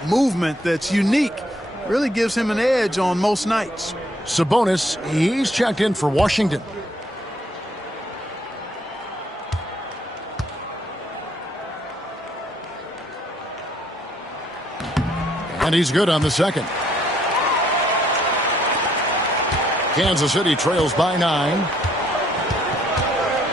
movement that's unique. Really gives him an edge on most nights. Sabonis, he's checked in for Washington. And he's good on the second. Kansas City trails by 9.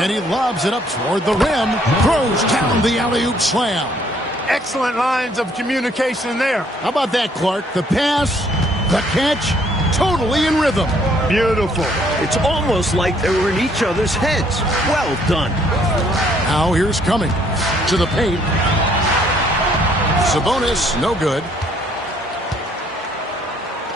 And he lobs it up toward the rim. Throws down the alley-oop slam. Excellent lines of communication there. How about that, Clark? The pass, the catch, totally in rhythm. Beautiful. It's almost like they were in each other's heads. Well done. Now here's Cummings to the paint. Sabonis, no good.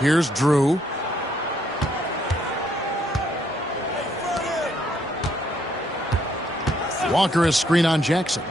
Here's Drew. Walker is screen on Jackson.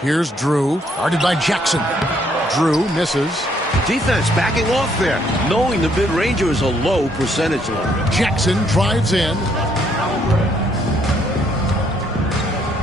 Here's Drew, guarded by Jackson. Drew misses. Defense backing off there, knowing the mid-ranger is a low percentage line. Jackson drives in.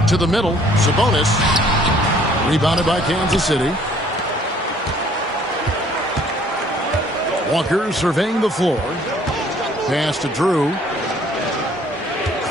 To the middle, Sabonis. Rebounded by Kansas City. Walker surveying the floor. Pass to Drew.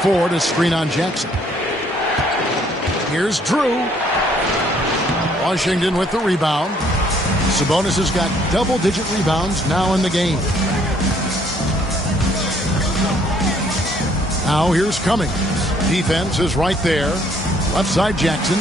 Ford, a screen on Jackson. Here's Drew. Washington with the rebound. Sabonis has got double-digit rebounds now in the game. Now here's Cummings. Defense is right there. Left side Jackson.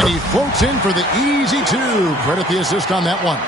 And he floats in for the easy two. Credit the assist on that one.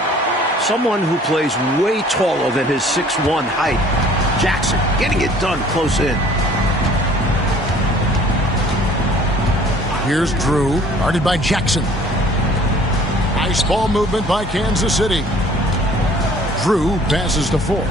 Someone who plays way taller than his 6'1" height. Jackson getting it done close in. Here's Drew, guarded by Jackson. Nice ball movement by Kansas City. Drew passes to Ford.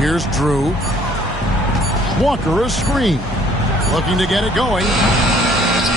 Here's Drew. Walker a screen. Looking to get it going.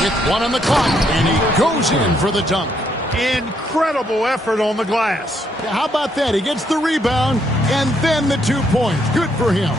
With 1 on the clock. And he goes in for the dunk. Incredible effort on the glass. How about that? He gets the rebound and then the 2 points. Good for him.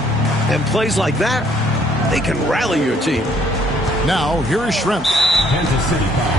And plays like that, they can rally your team. Now, here is Schrempf. Kansas City foul.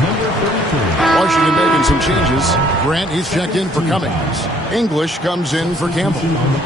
Number 33. Washington making some changes. Grant, he's checked in for Cummings. English comes in for Campbell.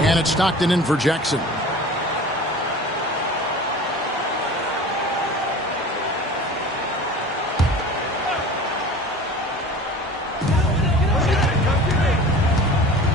And it's Stockton in for Jackson.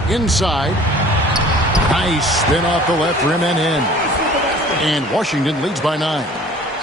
Inside. Nice spin off the left rim and in. And Washington leads by 9.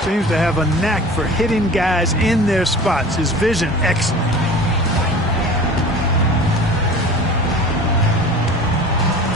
Seems to have a knack for hitting guys in their spots. His vision, excellent.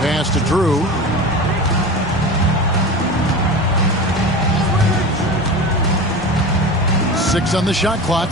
Pass to Drew. Six on the shot clock.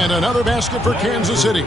And another basket for Kansas City.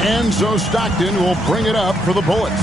And so Stockton will bring it up for the Bullets.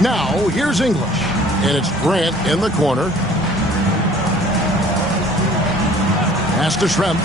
Now, here's English. And it's Grant in the corner. Pass to Schrempf.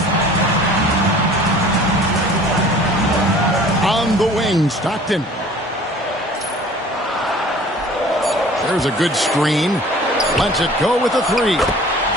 On the wing, Stockton. There's a good screen. Lets it go with a 3.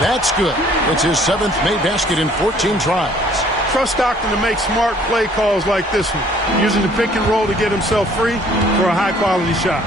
That's good. It's his 7th made basket in 14 tries. Trust Stockton to make smart play calls like this one, using the pick and roll to get himself free for a high-quality shot.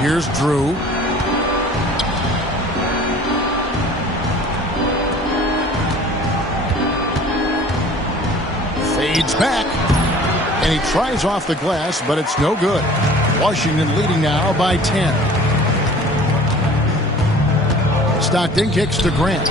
Here's Drew. Fades back. And he tries off the glass, but it's no good. Washington leading now by 10. Stockton kicks to Grant.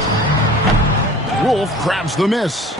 Wolf grabs the miss.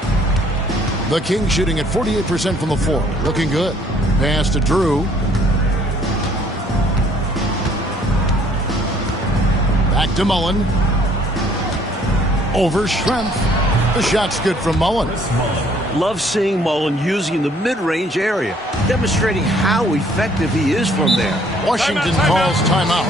The Kings shooting at 48% from the floor. Looking good. Pass to Drew. Back to Mullen. Over Schrempf. The shot's good from Mullen. Love seeing Mullen using the mid-range area, demonstrating how effective he is from there. Washington calls timeout.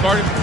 Target.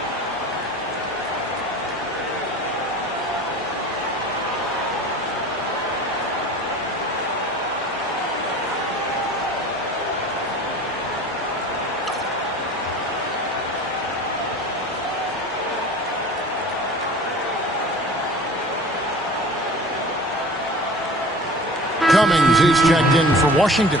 Cummings, he's checked in for Washington.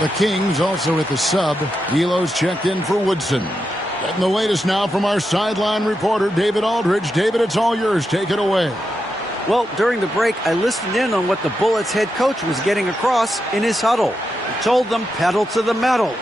The Kings also at the sub. Elo's checked in for Woodson. Getting the latest now from our sideline reporter, David Aldridge. David, it's all yours. Take it away. Well, during the break, I listened in on what the Bullets head coach was getting across in his huddle. He told them pedal to the metal,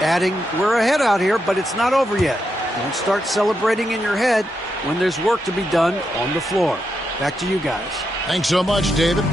adding, we're ahead out here, but it's not over yet. Don't start celebrating in your head when there's work to be done on the floor. Back to you guys. Thanks so much, David.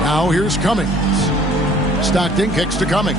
Now here's Cummings. Stockton kicks to Cummings.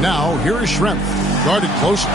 Now here is Schrempf. Guarded closely.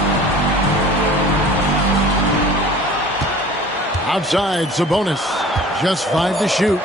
Outside, Sabonis. Just 5 to shoot.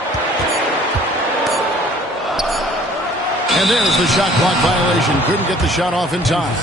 And there's the shot clock violation. Couldn't get the shot off in time.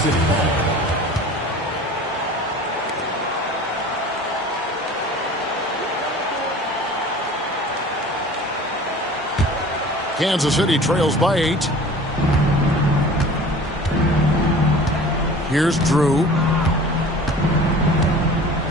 Kansas City trails by 8. Here's Drew.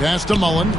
Pass to Mullen.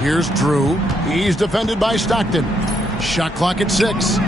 Here's Drew. He's defended by Stockton. Shot clock at 6.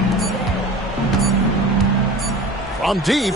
From deep.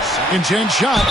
Second chance shot.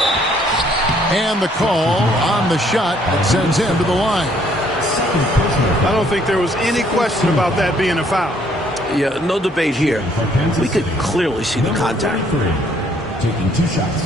And the call on the shot that sends him to the line. I don't think there was any question about that being a foul. Yeah, no debate here. We could clearly see the contact. Taking 2 shots.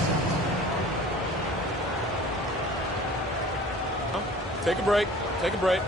Take a break. Take a break.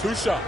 2 shots.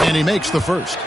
And he makes the first.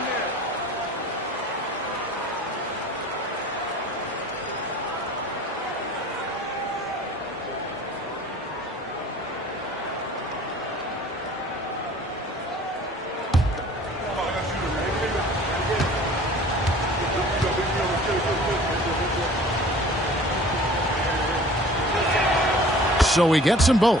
So he gets them both.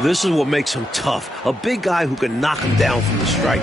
This is what makes him tough. A big guy who can knock him down from the strike.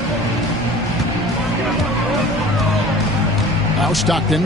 Now Stockton.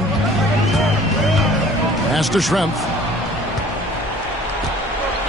Pass to Schrempf.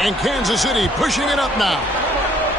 And Kansas City pushing it up now.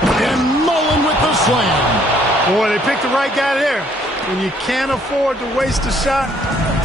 And Mullen with the slam. Boy, they picked the right guy there. When you can't afford to waste a shot,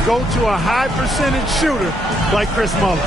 go to a high percentage shooter like Chris Mullen.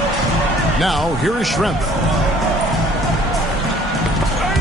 Now here is Schrempf.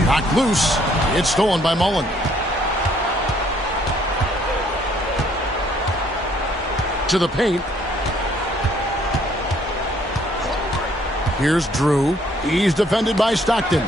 Knocked loose. It's stolen by Mullen. To the paint. Here's Drew. He's defended by Stockton.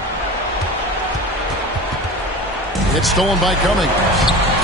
It's stolen by Cummings.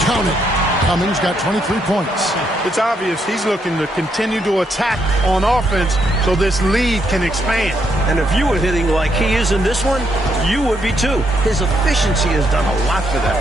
Count it. Cummings got 23 points. It's obvious he's looking to continue to attack on offense so this lead can expand. And if you were hitting like he is in this one, you would be too. His efficiency has done a lot for them.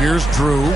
Here's Drew.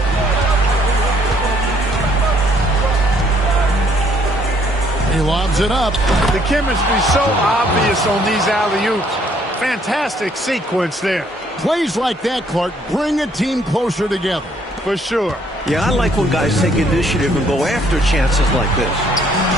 He lobs it up. The chemistry's so obvious on these alley-oops. Fantastic sequence there. Plays like that, Clark, bring a team closer together. For sure. Yeah, I like when guys take initiative and go after chances like this.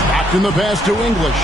Stockton the pass to English.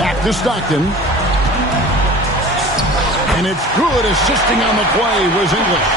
Back to Stockton. And it's good. Assisting on the play was English.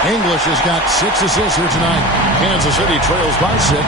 English has got 6 assists here tonight. Kansas City trails by 6.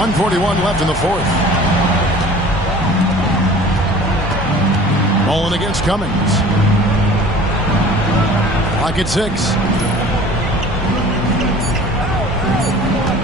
1:41 left in the fourth. Mullen against Cummings. Clock at 6.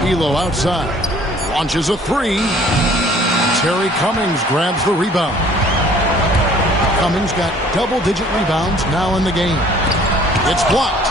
Elo outside. Launches a 3. Terry Cummings grabs the rebound. Cummings got double-digit rebounds now in the game. It's blocked.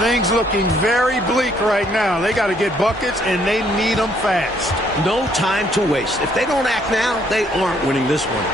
Things looking very bleak right now. They got to get buckets, and they need them fast. No time to waste. If they don't act now, they aren't winning this one.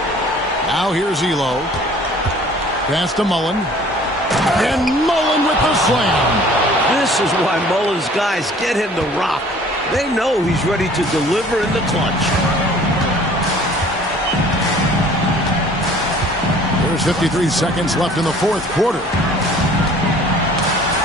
Now here's Elo. Pass to Mullen. And Mullen with the slam. This is why Mullen's guys get him to rock. They know he's ready to deliver in the clutch. There's 53 seconds left in the fourth quarter.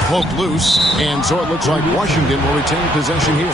Poked loose, and so it looks like Washington will retain possession here.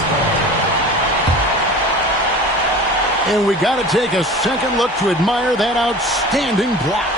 And we got to take a second look to admire that outstanding block.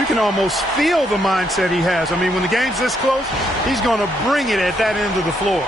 You can almost feel the mindset he has. I mean, when the game's this close, he's going to bring it at that end of the floor.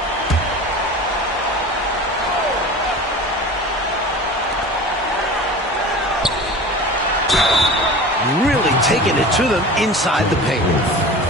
Really taking it to them inside the paint.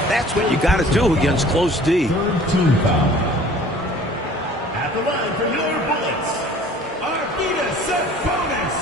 That's what you got to do against close D. Third team foul. At the line for your Bullets, Arvydas Sabonis,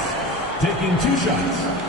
taking 2 shots.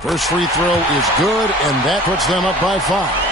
First free throw is good, and that puts them up by 5.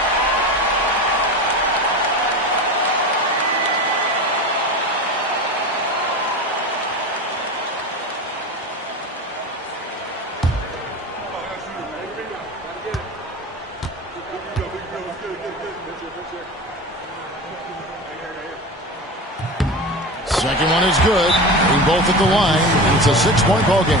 Second one is good. Being both at the line, and it's a 6-point ball game.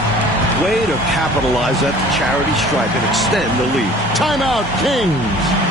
Way to capitalize at the charity stripe and extend the lead. Timeout, Kings.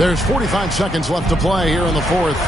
There's 45 seconds left to play here in the fourth.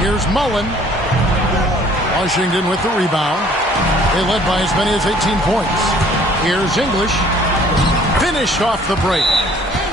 Here's Mullen. Washington with the rebound. They led by as many as 18 points. Here's English. Finished off the break.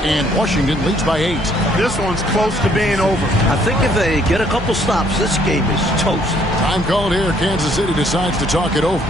And Washington leads by 8. This one's close to being over. I think if they get a couple stops, this game is toast. Time called here. Kansas City decides to talk it over.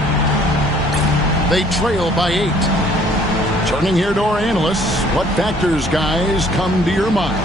They trail by 8. Turning here to our analysts, what factors, guys, come to your mind?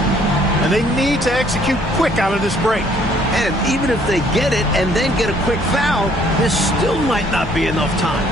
And they need to execute quick out of this break. And even if they get it and then get a quick foul, this still might not be enough time.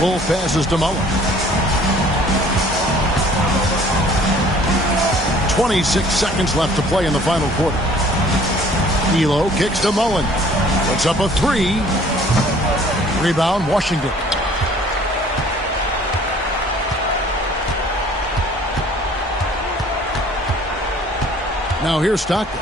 Wolf passes to Mullen. 26 seconds left to play in the final quarter. Elo kicks to Mullen. Puts up a three. Rebound, Washington. Now here's Stockton.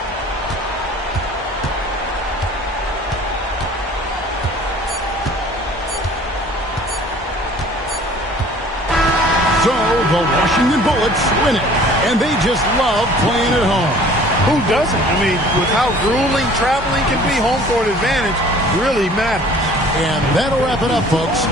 So the Washington Bullets win it, and they just love playing at home. Who doesn't? I mean, with how grueling traveling can be, home court advantage really matters. And that'll wrap it up, folks.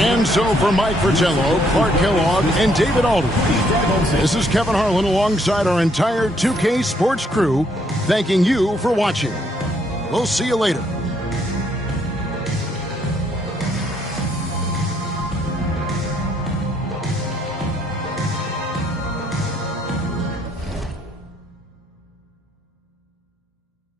And so for Mike Fratello, Clark Kellogg, and David Aldridge, this is Kevin Harlan alongside our entire 2K Sports crew, thanking you for watching. We'll see you later.